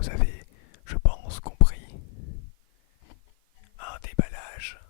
vous avez, je pense, compris, un déballage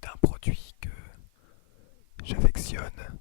d'un produit que j'affectionne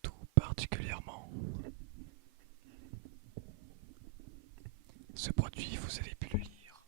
tout particulièrement. Ce produit, vous avez pu le lire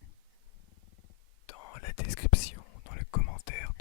dans la description, dans le commentaire,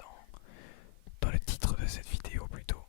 dans le titre de cette vidéo plutôt.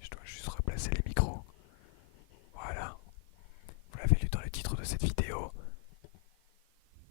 Je dois juste replacer les micros. Voilà, vous l'avez lu dans le titre de cette vidéo.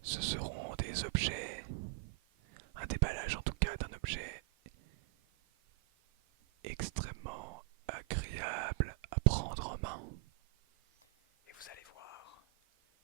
Ce seront des objets, un déballage en tout cas d'un objet extrêmement agréable à prendre en main. Et vous allez voir,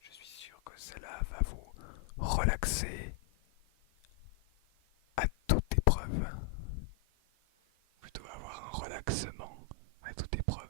je suis sûr que cela va vous relaxer à toute épreuve. Plutôt avoir un relaxement à toute épreuve.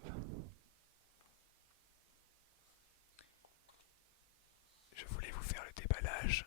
Je voulais vous faire le déballage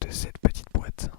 de cette petite boîte.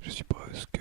Je suppose que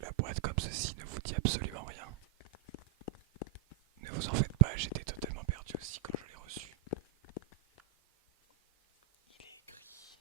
la boîte comme ceci ne vous dit absolument rien. Ne vous en faites pas, j'étais totalement perdu aussi quand je l'ai reçu. Il est écrit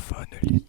Fonely.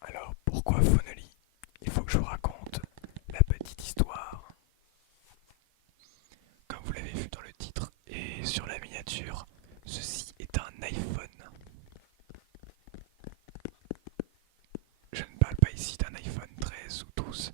Alors pourquoi Fonely? Il faut que je vous raconte la petite histoire. Comme vous l'avez vu dans le titre et sur la miniature, ceci est un iPhone. Je ne parle pas ici d'un iPhone 13 ou 12,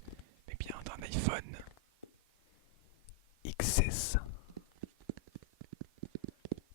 mais bien d'un iPhone XS.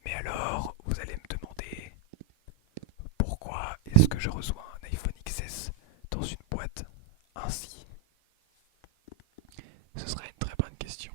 Mais alors, vous allez me demander pourquoi est-ce que je reçois un iPhone XS dans une boîte ainsi? Ce serait une très bonne question.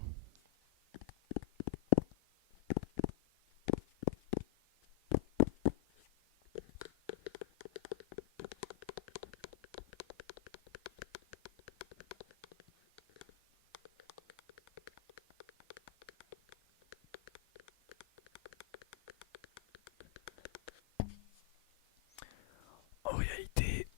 En réalité,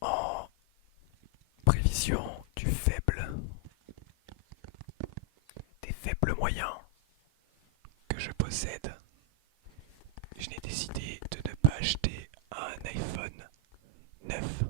en prévision des faibles moyens que je possède, je n'ai décidé de ne pas acheter un iPhone 9.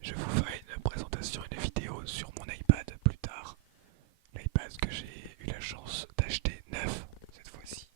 Je vous ferai une présentation, une vidéo sur mon iPad plus tard. L'iPad que j'ai eu la chance d'acheter neuf cette fois-ci.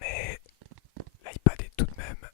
Mais l'iPad est tout de même,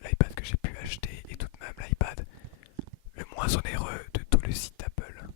l'iPad que j'ai pu acheter est tout de même l'iPad le moins onéreux de tout le site Apple.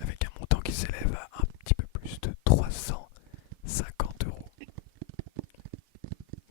Avec un montant qui s'élève à un petit peu plus de 350 €.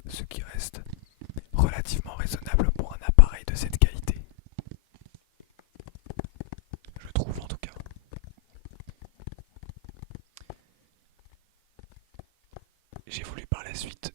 Ce qui reste relativement raisonnable pour un appareil de cette qualité. Je trouve en tout cas. J'ai voulu par la suite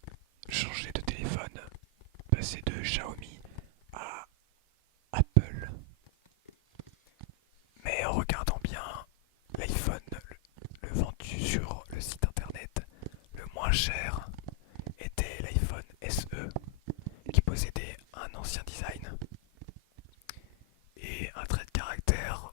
changer de téléphone, passer de Xiaomi à Apple. Mais en regardant bien, l'iPhone, le vendu sur le site internet le moins cher, était l'iPhone SE, qui possédait un ancien design et un trait de caractère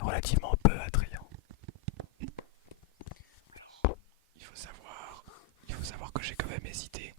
relativement peu attrayant. Alors, il faut savoir que j'ai quand même hésité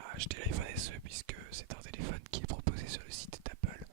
à acheter l'iPhone SE puisque c'est un téléphone qui est proposé sur le site d'Apple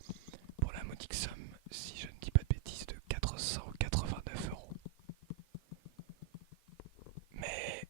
pour la modique somme, si je ne dis pas de bêtises, de 489 €. Mais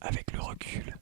avec le recul,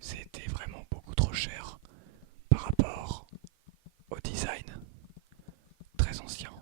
c'était vraiment beaucoup trop cher par rapport au design très ancien.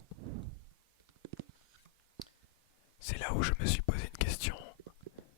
C'est là où je me suis posé une question.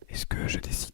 Est-ce que je décide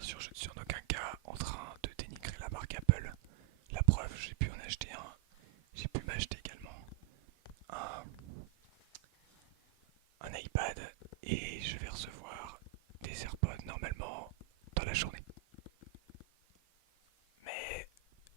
bien sûr, je ne suis en aucun cas en train de dénigrer la marque Apple. La preuve, j'ai pu en acheter un. J'ai pu m'acheter également un, un iPad et je vais recevoir des AirPods normalement dans la journée. Mais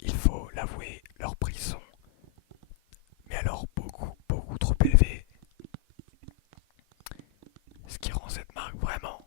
il faut l'avouer, leurs prix sont mais alors beaucoup trop élevés, ce qui rend cette marque vraiment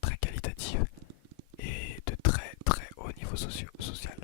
très qualitative et de très haut niveau social.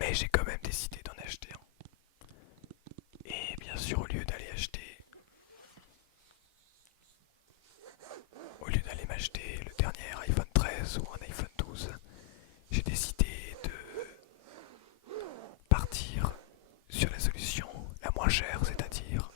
Mais j'ai quand même décidé d'en acheter un. Et bien sûr, au lieu d'aller m'acheter le dernier iPhone 13 ou un iPhone 12, j'ai décidé de partir sur la solution la moins chère, c'est-à-dire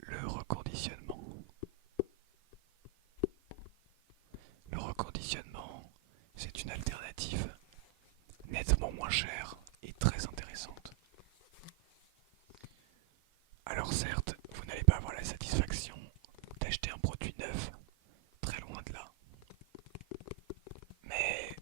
le reconditionnement. Le reconditionnement, c'est une alternative nettement moins chère et très intéressante. Alors certes, vous n'allez pas avoir la satisfaction d'acheter un produit neuf, très loin de là. Mais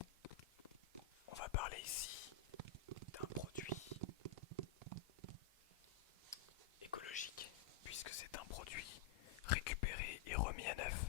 on va parler ici d'un produit écologique, puisque c'est un produit récupéré et remis à neuf.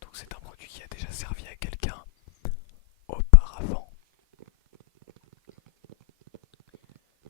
Donc c'est un produit qui a déjà servi à quelqu'un auparavant.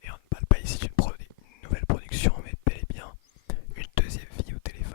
Et on ne parle pas ici d'une nouvelle production, mais bel et bien une deuxième vie au téléphone.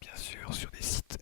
Bien sûr, sur des sites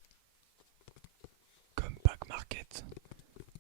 comme Back Market,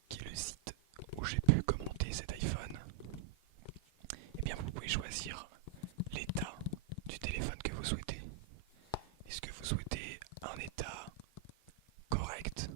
qui est le site où j'ai pu commenter cet iPhone, eh bien vous pouvez choisir l'état du téléphone que vous souhaitez. Est-ce que vous souhaitez un état correct,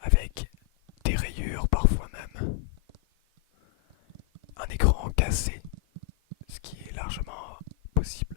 avec des rayures parfois même, un écran cassé, ce qui est largement possible,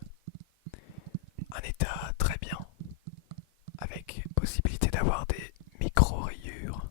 un état très bien, avec possibilité d'avoir des micro-rayures,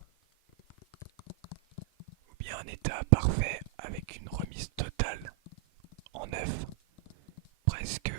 ou bien un état parfait avec une remise totale en neuf, presque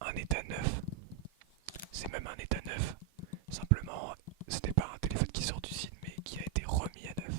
un état neuf. C'est même un état neuf, simplement ce n'est pas un téléphone qui sort d'usine mais qui a été remis à neuf.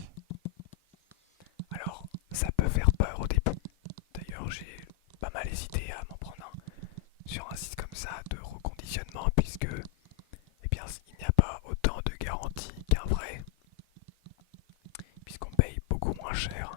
Alors ça peut faire peur au début, d'ailleurs j'ai pas mal hésité à m'en prendre un sur un site comme ça de reconditionnement puisque eh bien, il n'y a pas autant de garantie qu'un vrai, puisqu'on paye beaucoup moins cher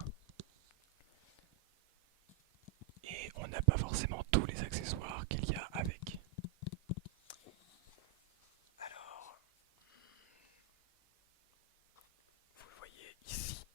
et on n'a pas forcément tous les accessoires qu'il y a avec. Alors, vous le voyez ici,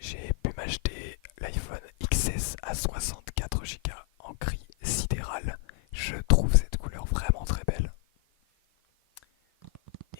j'ai pu m'acheter l'iPhone XS à 64 Go en gris sidéral. Je trouve cette couleur vraiment très belle.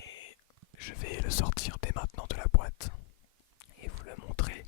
Et je vais le sortir dès maintenant de la boîte et vous le montrer.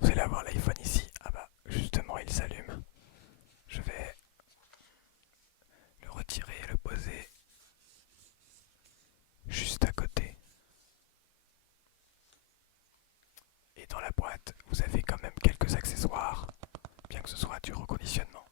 Vous allez avoir l'iPhone ici. Ah bah justement il s'allume. Je vais le retirer et le poser juste à côté. Et dans la boîte, vous avez quand même quelques accessoires, bien que ce soit du reconditionnement.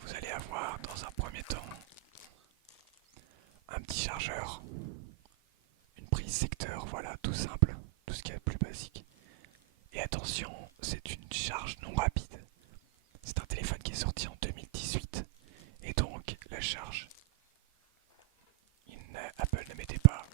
Vous allez avoir dans un premier temps un petit chargeur, une prise secteur, voilà, tout simple, tout ce qu'il y a de plus basique. Et attention, c'est une charge non rapide. C'est un téléphone qui est sorti en 2018 et donc la charge, Apple ne mettait pas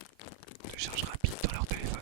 de charge rapide dans leur téléphone.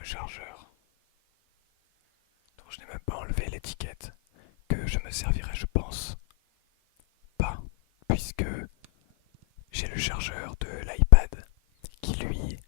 fameux chargeur, dont je n'ai même pas enlevé l'étiquette, que je me servirai, je pense, pas, puisque j'ai le chargeur de l'iPad qui, lui,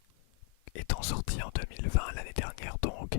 étant sorti en 2020 l'année dernière, donc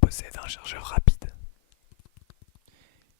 possède un chargeur rapide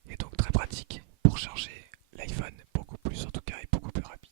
et donc très pratique pour charger l'iPhone, beaucoup plus en tout cas et beaucoup plus rapide.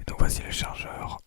Et donc voici le chargeur.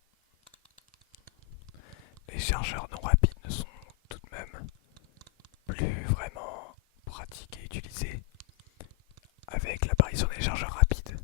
Les chargeurs non rapides ne sont tout de même plus vraiment pratiques et utilisés avec l'apparition des chargeurs rapides.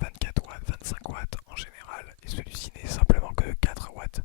24 watts, 25 watts en général, et celui-ci n'est simplement que 4 watts.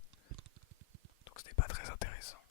Donc ce n'est pas très intéressant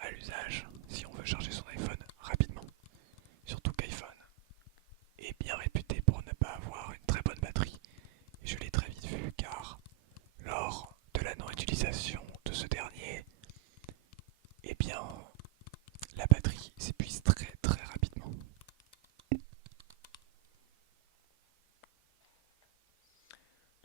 à l'usage si on veut charger son iPhone rapidement. Surtout qu'iPhone est bien réputé pour ne pas avoir une très bonne batterie. Et je l'ai très vite vu car lors de la non-utilisation de ce dernier, eh bien la batterie s'épuise très très rapidement.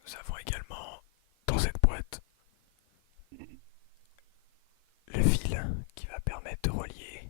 Nous avons également dans cette boîte le fil qui va permettre de relier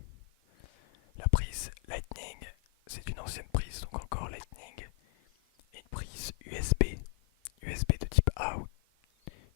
la prise Lightning, c'est une ancienne prise donc encore Lightning, et une prise USB de type A ou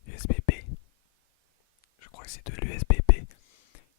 USB B, je crois que c'est de l'USB B,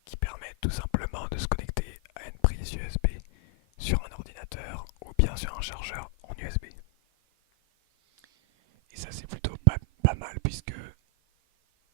qui permet tout simplement de se connecter à une prise USB sur un ordinateur ou bien sur un chargeur en USB. Et ça c'est plutôt pas mal puisque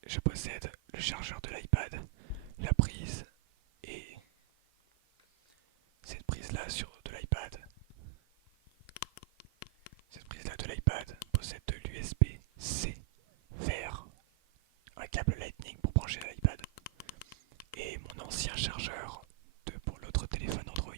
je possède le chargeur de l'iPad, la prise et cette prise là de l'iPad. Cette prise là de l'iPad possède de l'USB-C vers un câble Lightning pour brancher l'iPad. Et mon ancien chargeur pour l'autre téléphone Android,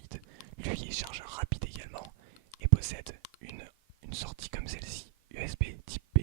lui est chargeur rapide également et possède une sortie comme celle-ci, USB type B.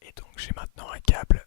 Et donc j'ai maintenant un câble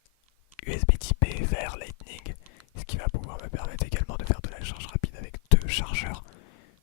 USB type B vers Lightning, ce qui va pouvoir me permettre également de faire de la charge rapide avec deux chargeurs,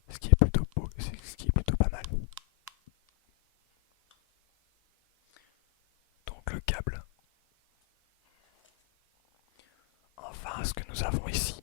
ce qui est plutôt beau, ce qui est plutôt pas mal. Donc le câble. Enfin, ce que nous avons ici.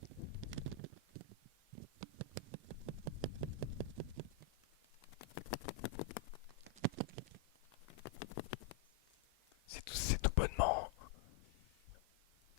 C'est tout bonnement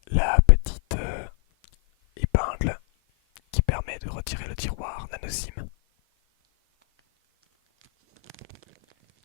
la petite épingle qui permet de retirer le tiroir nano-SIM.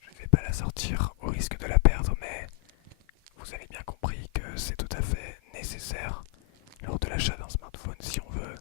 Je ne vais pas la sortir au risque de la perdre, mais vous avez bien compris que c'est tout à fait nécessaire lors de l'achat d'un smartphone si on veut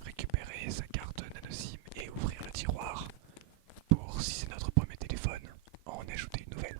récupérer sa carte nano-SIM et ouvrir le tiroir pour, si c'est notre premier téléphone, en ajouter une nouvelle.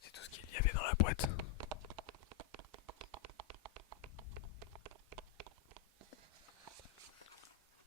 C'est tout ce qu'il y avait dans la boîte.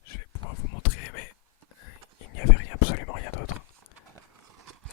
Je vais pouvoir vous montrer, mais il n'y avait rien, absolument rien d'autre.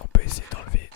On peut essayer d'enlever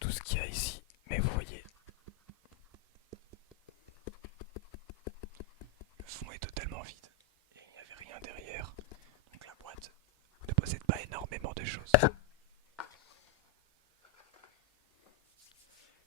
tout ce qu'il y a ici, mais vous voyez, le fond est totalement vide et il n'y avait rien derrière. Donc la boîte ne possède pas énormément de choses.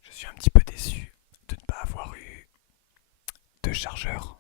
Je suis un petit peu déçu de ne pas avoir eu de chargeur,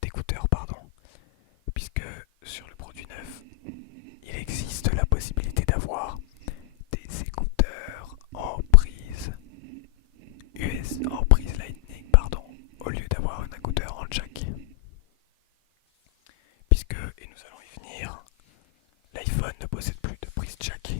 d'écouteurs, pardon, puisque sur le produit neuf, il existe la possibilité d'avoir des écouteurs en prise Lightning, pardon, au lieu d'avoir un écouteur en jack. Puisque, et nous allons y venir, l'iPhone ne possède plus de prise jack.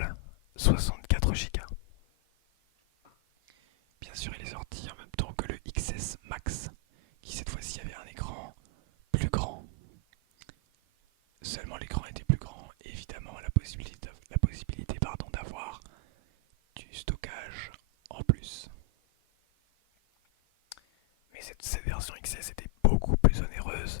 cette version XS était beaucoup plus onéreuse.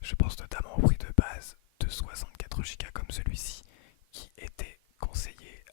Je pense notamment au prix de base de 64 Go comme celui-ci, qui était conseillé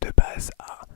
de base à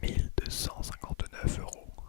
1259 €.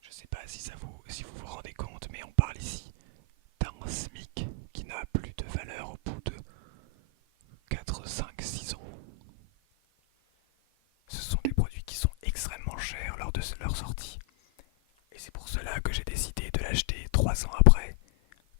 Je sais pas si vous vous rendez compte, mais on parle ici d'un SMIC qui n'a plus de valeur au bout de 4, 5, 6 ans. Ce sont des produits qui sont extrêmement chers lors de leur sortie. Et c'est pour cela que j'ai décidé de l'acheter 3 ans après,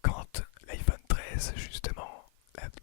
quand l'iPhone 13, justement,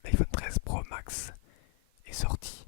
l'iPhone 13 Pro Max est sorti.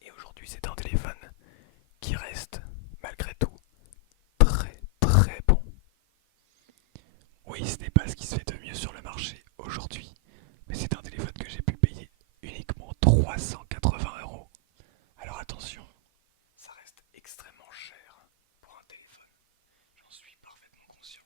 Et aujourd'hui, c'est un téléphone qui reste, malgré tout, très très bon. Oui, ce n'est pas ce qui se fait de mieux sur le marché aujourd'hui, mais c'est un téléphone que j'ai pu payer uniquement 380 €. Alors attention, ça reste extrêmement cher pour un téléphone, j'en suis parfaitement conscient.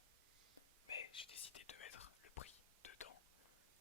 Mais j'ai décidé de mettre le prix dedans,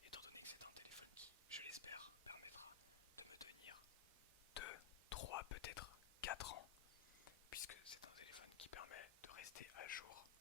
étant donné que c'est un téléphone qui, je l'espère, permettra de me tenir 2, 3, peut-être 4 ans, puisque c'est un téléphone qui permet de rester à jour.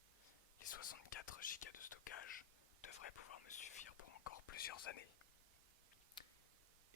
Les 64 Go de stockage devraient pouvoir me suffire pour encore plusieurs années.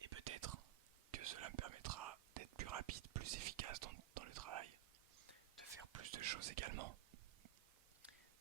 Et peut-être que cela me permettra d'être plus rapide, plus efficace dans le travail, de faire plus de choses également.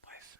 Bref,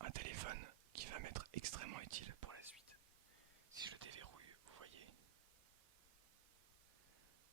un téléphone qui va m'être extrêmement utile pour la suite. Si je le déverrouille, vous voyez,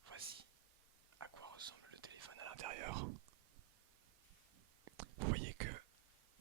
voici à quoi ressemble le téléphone à l'intérieur. Vous voyez que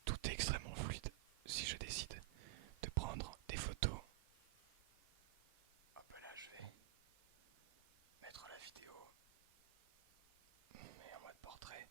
tout est extrêmement fluide. Si je décide de prendre des photos, hop là, je vais mettre la vidéo, mais en mode portrait,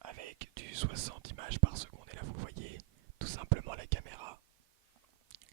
avec du 60 images par seconde. Et là, vous voyez tout simplement la caméra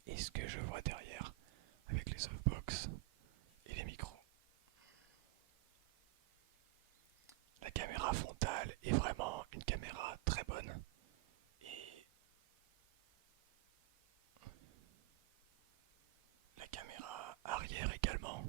et ce que je vois derrière avec les softbox et les micros. La caméra frontale est vraiment une caméra très bonne et la caméra arrière également,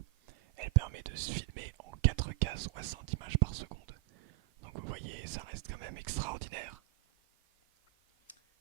elle permet de se filmer en 4K 60 images par seconde. Donc vous voyez, ça reste quand même extraordinaire.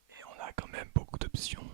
Et on a quand même beaucoup d'options,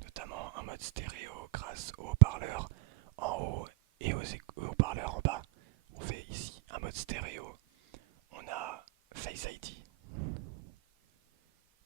notamment un mode stéréo grâce aux haut-parleurs en haut et aux haut-parleurs en bas. On fait ici un mode stéréo. On a Face ID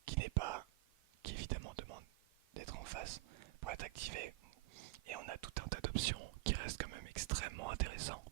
qui évidemment demande d'être en face pour être activé. Et on a tout un tas d'options qui restent quand même extrêmement intéressants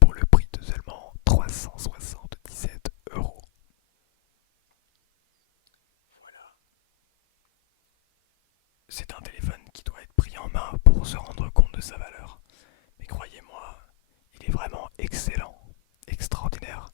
pour le prix de seulement 377 €. Voilà. C'est un téléphone qui doit être pris en main pour se rendre compte de sa valeur. Mais croyez-moi, il est vraiment excellent, extraordinaire.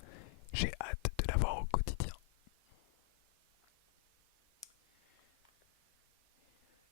J'ai hâte de l'avoir au quotidien.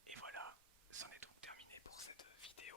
Et voilà, c'en est donc terminé pour cette vidéo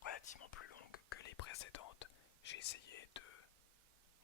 relativement plus longue que les précédentes. J'ai essayé de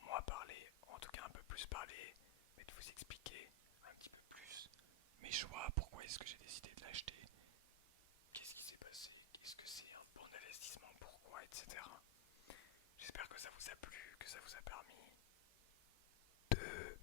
moi parler, en tout cas un peu plus parler, mais de vous expliquer un petit peu plus mes choix, pourquoi est-ce que j'ai décidé de l'acheter, qu'est-ce qui s'est passé, est-ce que c'est un bon investissement, pourquoi, etc. J'espère que ça vous a plu, que ça vous a permis de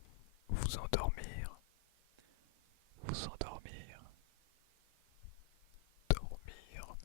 vous endormir, dormir.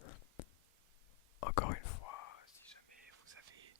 Encore une fois, si jamais vous avez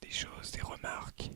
des choses, des remarques,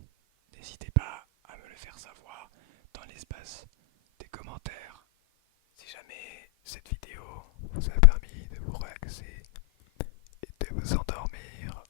n'hésitez pas à me le faire savoir dans l'espace des commentaires. Si jamais cette vidéo vous a permis de vous relaxer et de vous endormir,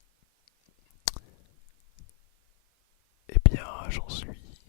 eh bien j'en suis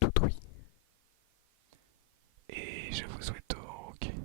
tout oui. Et je vous souhaite donc une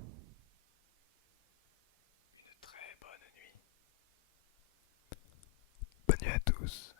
très bonne nuit. Bonne nuit à tous.